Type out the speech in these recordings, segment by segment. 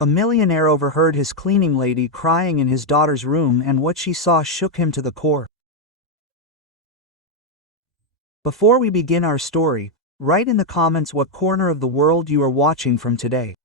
A millionaire overheard his cleaning lady crying in his daughter's room, and what she saw shook him to the core. Before we begin our story, write in the comments what corner of the world you are watching from today.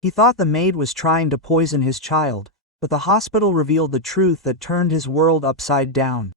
He thought the maid was trying to poison his child, but the hospital revealed the truth that turned his world upside down.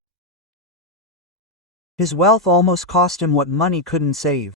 His wealth almost cost him what money couldn't save.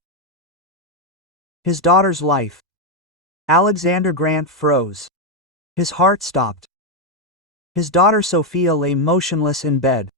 His daughter's life. Alexander Grant froze. His heart stopped. His daughter Sophia lay motionless in bed.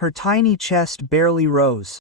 Her tiny chest barely rose.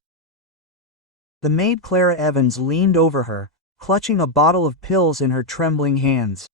The maid Clara Evans leaned over her, clutching a bottle of pills in her trembling hands.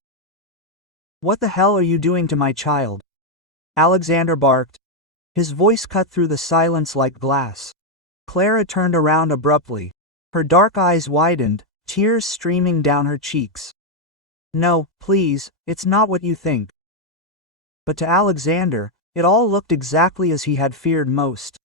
"What the hell are you doing to my child?" Alexander barked. His voice cut through the silence like glass. Clara turned around abruptly. Her dark eyes widened, tears streaming down her cheeks. "No, please, it's not what you think." But to Alexander, it all looked exactly as he had feared most.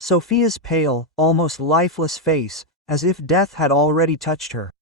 Sophia's pale, almost lifeless face, as if death had already touched her.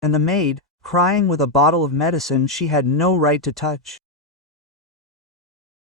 And the maid, crying with a bottle of medicine she had no right to touch.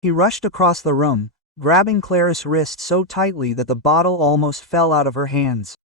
He rushed across the room, grabbing Clara's wrist so tightly that the bottle almost fell out of her hands.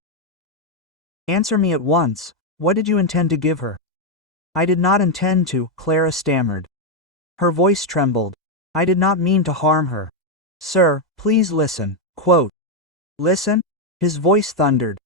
"Answer me at once, what did you intend to give her?" "I did not intend to," Clara stammered. Her voice trembled. "I did not mean to harm her. Sir, please listen." Quote. "Listen?" His voice thundered.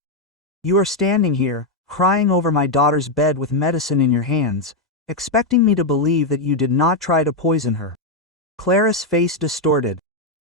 "You are standing here, crying over my daughter's bed with medicine in your hands, expecting me to believe that you did not try to poison her." Clara's face distorted.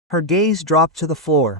Her gaze dropped to the floor.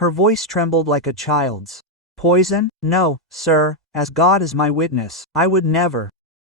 Her voice trembled like a child's. "Poison? No, sir, as God is my witness, I would never.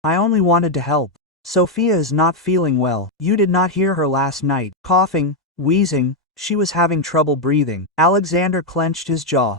I only wanted to help. Sophia is not feeling well. You did not hear her last night, coughing, wheezing, she was having trouble breathing." Alexander clenched his jaw.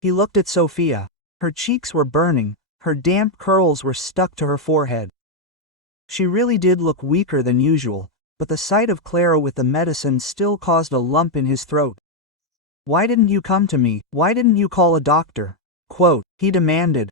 He looked at Sophia. Her cheeks were burning, her damp curls were stuck to her forehead. She really did look weaker than usual, but the sight of Clara with the medicine still caused a lump in his throat. "Why didn't you come to me? Why didn't you call a doctor?" Quote, he demanded.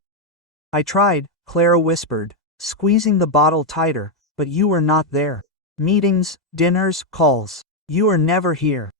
"I tried," Clara whispered, squeezing the bottle tighter, "but you were not there. Meetings, dinners, calls. You are never here.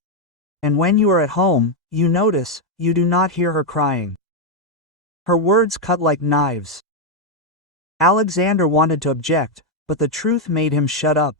And when you are at home, you notice, you do not hear her crying." Her words cut like knives. Alexander wanted to object, but the truth made him shut up.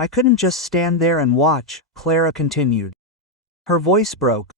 "I couldn't just stand there and watch," Clara continued. Her voice broke.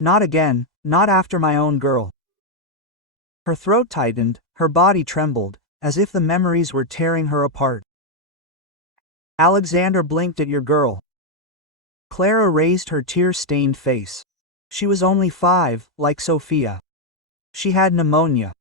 "Not again, not after my own girl." Her throat tightened, her body trembled, as if the memories were tearing her apart. Alexander blinked at your girl. Clara raised her tear-stained face. She was only 5, like Sophia. She had pneumonia.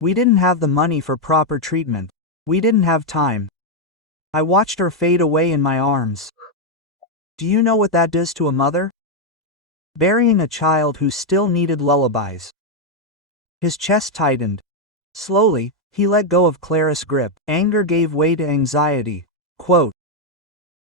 We didn't have the money for proper treatment. We didn't have time. I watched her fade away in my arms. Do you know what that does to a mother? Burying a child who still needed lullabies. His chest tightened. Slowly, he let go of Clara's grip. Anger gave way to anxiety. Quote,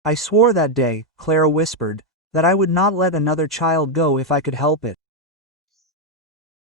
"I swore that day," Clara whispered, "that I would not let another child go if I could help it.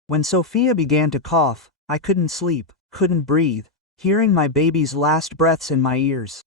When Sophia began to cough, I couldn't sleep, couldn't breathe, hearing my baby's last breaths in my ears.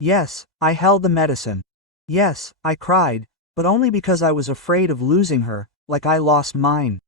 Yes, I held the medicine. Yes, I cried, but only because I was afraid of losing her, like I lost mine."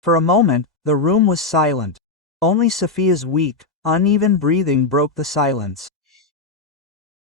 For a moment, the room was silent. Only Sophia's weak, uneven breathing broke the silence.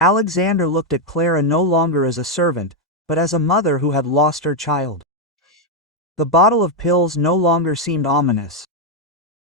Alexander looked at Clara no longer as a servant, but as a mother who had lost her child. The bottle of pills no longer seemed ominous.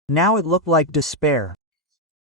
Now it looked like despair.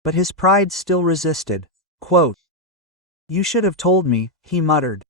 But his pride still resisted. Quote, "You should have told me," he muttered.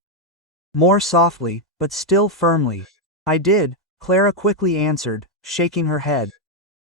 More softly, but still firmly. "I did," Clara quickly answered, shaking her head.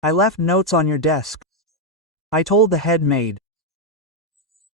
"I left notes on your desk. I told the head maid.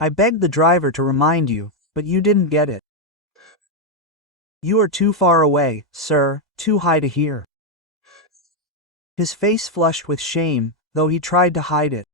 I begged the driver to remind you, but you didn't get it. You are too far away, sir, too high to hear." His face flushed with shame, though he tried to hide it.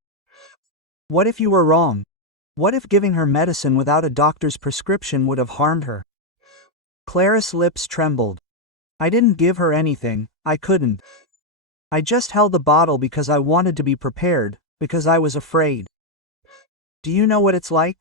What if you were wrong? What if giving her medicine without a doctor's prescription would have harmed her? Clara's lips trembled. "I didn't give her anything, I couldn't. I just held the bottle because I wanted to be prepared, because I was afraid. Do you know what it's like?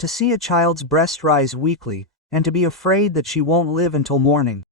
To see a child's breast rise weakly, and to be afraid that she won't live until morning.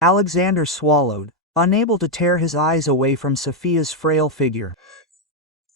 Alexander swallowed, unable to tear his eyes away from Sophia's frail figure.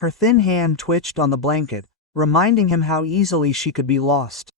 Her thin hand twitched on the blanket, reminding him how easily she could be lost.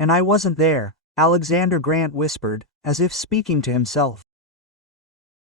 And I wasn't there, Alexander Grant whispered, as if speaking to himself.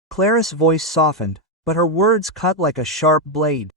Clara's voice softened, but her words cut like a sharp blade.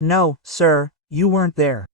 No, sir, you weren't there.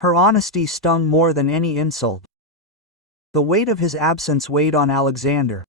Her honesty stung more than any insult. The weight of his absence weighed on Alexander.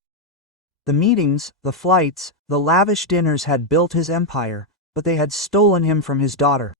The meetings, the flights, the lavish dinners had built his empire, but they had stolen him from his daughter.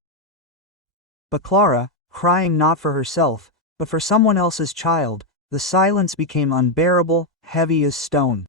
But Clara, crying not for herself, but for someone else's child, the silence became unbearable, heavy as stone.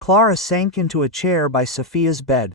Clara sank into a chair by Sophia's bed.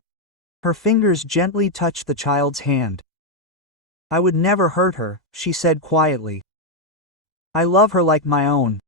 Her fingers gently touched the child's hand. I would never hurt her, she said quietly. I love her like my own.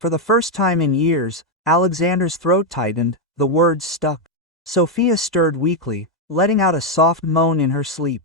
For the first time in years, Alexander's throat tightened, the words stuck. Sophia stirred weakly, letting out a soft moan in her sleep.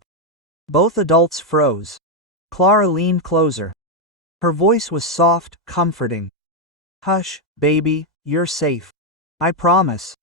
Both adults froze. Clara leaned closer. Her voice was soft, comforting. Hush, baby, you're safe. I promise.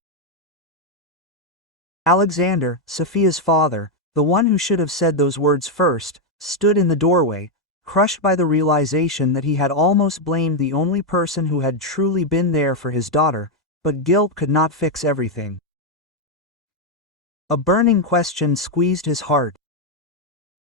Alexander, Sophia's father, the one who should have said those words first, stood in the doorway, crushed by the realization that he had almost blamed the only person who had truly been there for his daughter, but guilt could not fix everything. A burning question squeezed his heart.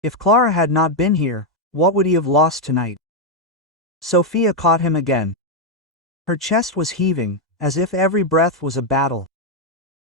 If Clara had not been here, what would he have lost tonight? Sophia caught him again. Her chest was heaving, as if every breath was a battle.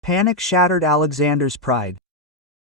Panic shattered Alexander's pride.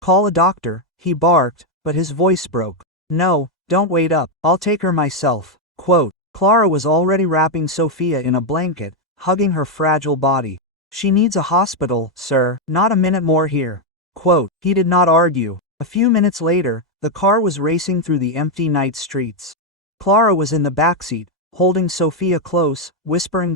Call a doctor, he barked, but his voice broke. No, don't wait up, I'll take her myself. Quote, Clara was already wrapping Sophia in a blanket, hugging her fragile body. She needs a hospital, sir, not a minute more here. Quote, he did not argue. A few minutes later, the car was racing through the empty night streets. Clara was in the backseat, holding Sophia close, whispering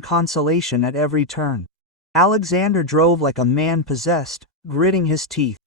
consolation at every turn. Alexander drove like a man possessed, gritting his teeth.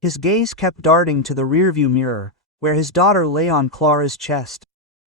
His gaze kept darting to the rearview mirror, where his daughter lay on Clara's chest.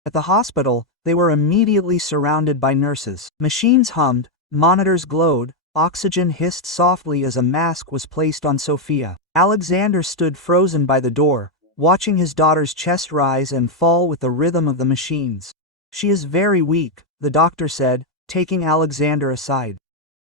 At the hospital, they were immediately surrounded by nurses. Machines hummed, monitors glowed, oxygen hissed softly as a mask was placed on Sophia. Alexander stood frozen by the door, watching his daughter's chest rise and fall with the rhythm of the machines. She is very weak, the doctor said, taking Alexander aside.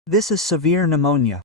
This is severe pneumonia.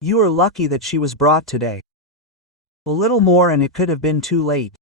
You are lucky that she was brought today. A little more and it could have been too late.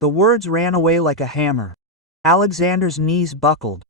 The words ran away like a hammer. Alexander's knees buckled.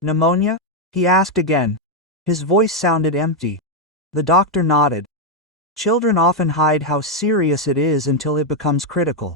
Pneumonia? He asked again. His voice sounded empty. The doctor nodded. Children often hide how serious it is until it becomes critical.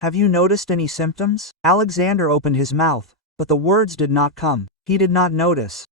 Have you noticed any symptoms? Alexander opened his mouth, but the words did not come. He did not notice.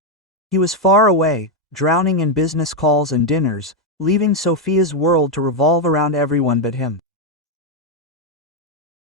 He was far away, drowning in business calls and dinners, leaving Sophia's world to revolve around everyone but him.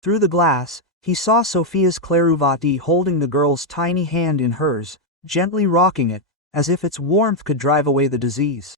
Through the glass, he saw Sophia's Claruvati holding the girl's tiny hand in hers, gently rocking it, as if its warmth could drive away the disease.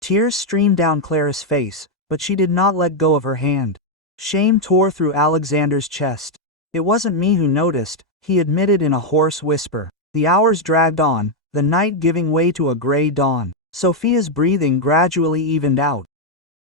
Tears streamed down Clara's face, but she did not let go of her hand. Shame tore through Alexander's chest. It wasn't me who noticed, he admitted in a hoarse whisper. The hours dragged on, the night giving way to a gray dawn. Sophia's breathing gradually evened out.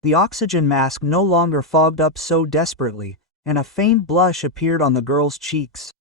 The oxygen mask no longer fogged up so desperately, and a faint blush appeared on the girl's cheeks.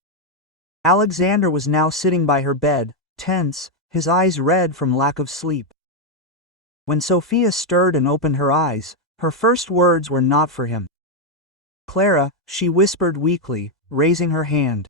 Alexander was now sitting by her bed, tense, his eyes red from lack of sleep. When Sophia stirred and opened her eyes, her first words were not for him. Clara, she whispered weakly, raising her hand.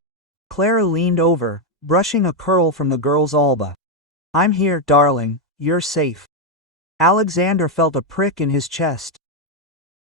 Clara leaned over, brushing a curl from the girl's alba. I'm here, darling, you're safe. Alexander felt a prick in his chest.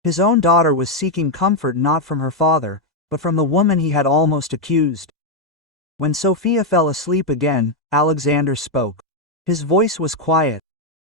His own daughter was seeking comfort not from her father, but from the woman he had almost accused. When Sophia fell asleep again, Alexander spoke. His voice was quiet.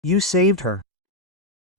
You saved her.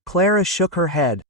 Clara shook her head.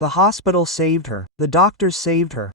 The hospital saved her. The doctors saved her.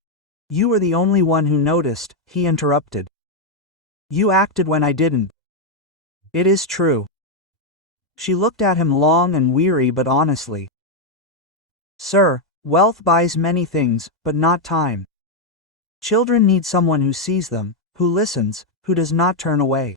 You were the only one who noticed, he interrupted. You acted when I didn't. It is true. She looked at him long and weary but honestly. "Sir, wealth buys many things, but not time. Children need someone who sees them, who listens, who does not turn away.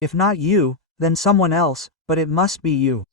If not you, then someone else, but it must be you."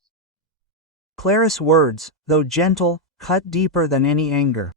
Clara's words, though gentle, cut deeper than any anger.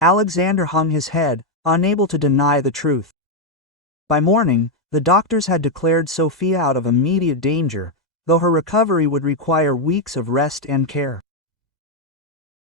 Alexander hung his head, unable to deny the truth. By morning, the doctors had declared Sophia out of immediate danger, though her recovery would require weeks of rest and care.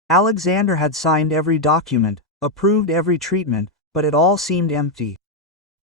Alexander had signed every document, approved every treatment, but it all seemed empty.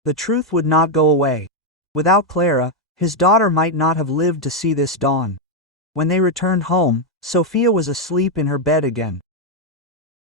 The truth would not go away. Without Clara, his daughter might not have lived to see this dawn. When they returned home, Sophia was asleep in her bed again.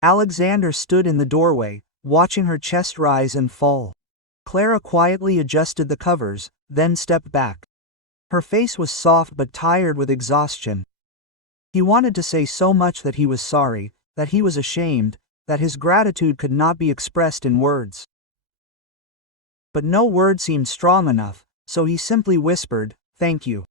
Alexander stood in the doorway, watching her chest rise and fall. Clara quietly adjusted the covers, then stepped back. Her face was soft but tired with exhaustion. He wanted to say so much, that he was sorry, that he was ashamed, that his gratitude could not be expressed in words. But no word seemed strong enough, so he simply whispered, "Thank you."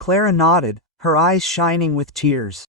Clara nodded, her eyes shining with tears.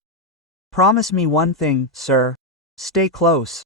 "Promise me one thing, sir. Stay close.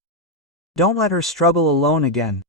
Don't let her struggle alone again."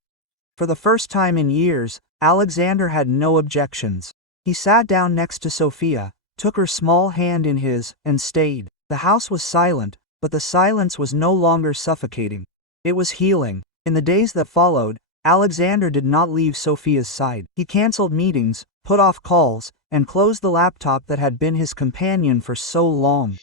For the first time in years, Alexander had no objections. He sat down next to Sophia, took her small hand in his, and stayed. The house was silent, but the silence was no longer suffocating. It was healing. In the days that followed, Alexander did not leave Sophia's side. He canceled meetings, put off calls, and closed the laptop that had been his companion for so long.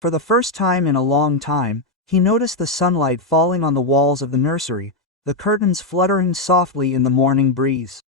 For the first time in a long time, he noticed the sunlight falling on the walls of the nursery, the curtains fluttering softly in the morning breeze.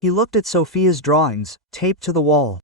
He looked at Sophia's drawings, taped to the wall.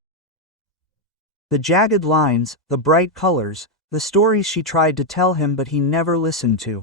The jagged lines, the bright colors, the stories she tried to tell him but he never listened to.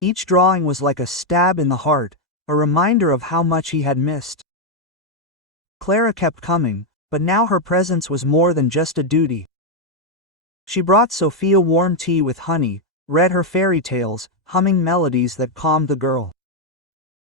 Each drawing was like a stab in the heart, a reminder of how much he had missed. Clara kept coming, but now her presence was more than just a duty. She brought Sophia warm tea with honey, read her fairy tales, humming melodies that calmed the girl.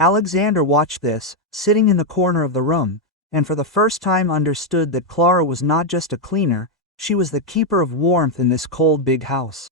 Alexander watched this, sitting in the corner of the room, and for the first time understood that Clara was not just a cleaner, she was the keeper of warmth in this cold big house.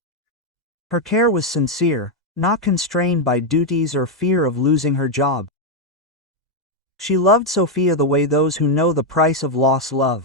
Her care was sincere, not constrained by duties or fear of losing her job. She loved Sophia the way those who know the price of loss love.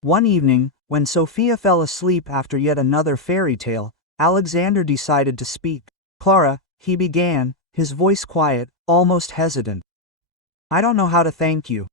One evening, when Sophia fell asleep after yet another fairy tale, Alexander decided to speak. "Clara," he began, his voice quiet, almost hesitant. "I don't know how to thank you.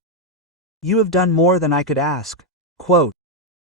You have done more than I could ask." Quote.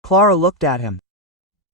Clara looked at him.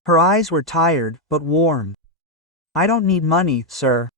Her eyes were tired, but warm. "I don't need money, sir.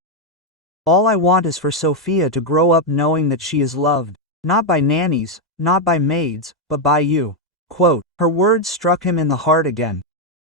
All I want is for Sophia to grow up knowing that she is loved, not by nannies, not by maids, but by you." Quote. Her words struck him in the heart again.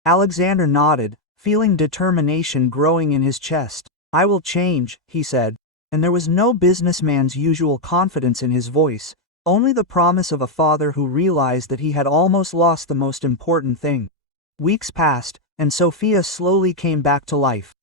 Alexander nodded, feeling determination growing in his chest. "I will change," he said, and there was no businessman's usual confidence in his voice, only the promise of a father who realized that he had almost lost the most important thing. Weeks passed, and Sophia slowly came back to life.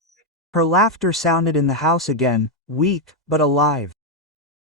Her laughter sounded in the house again, weak, but alive.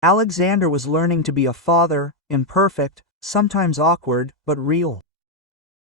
Alexander was learning to be a father, imperfect, sometimes awkward, but real.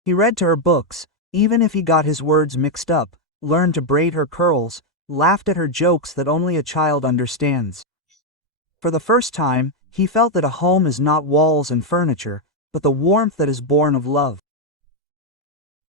He read to her books, even if he got his words mixed up, learned to braid her curls, laughed at her jokes that only a child understands. For the first time, he felt that a home is not walls and furniture, but the warmth that is born of love.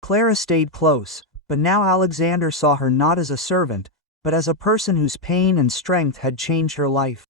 Clara stayed close, but now Alexander saw her not as a servant, but as a person whose pain and strength had changed her life.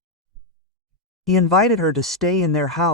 He invited her to stay in their house,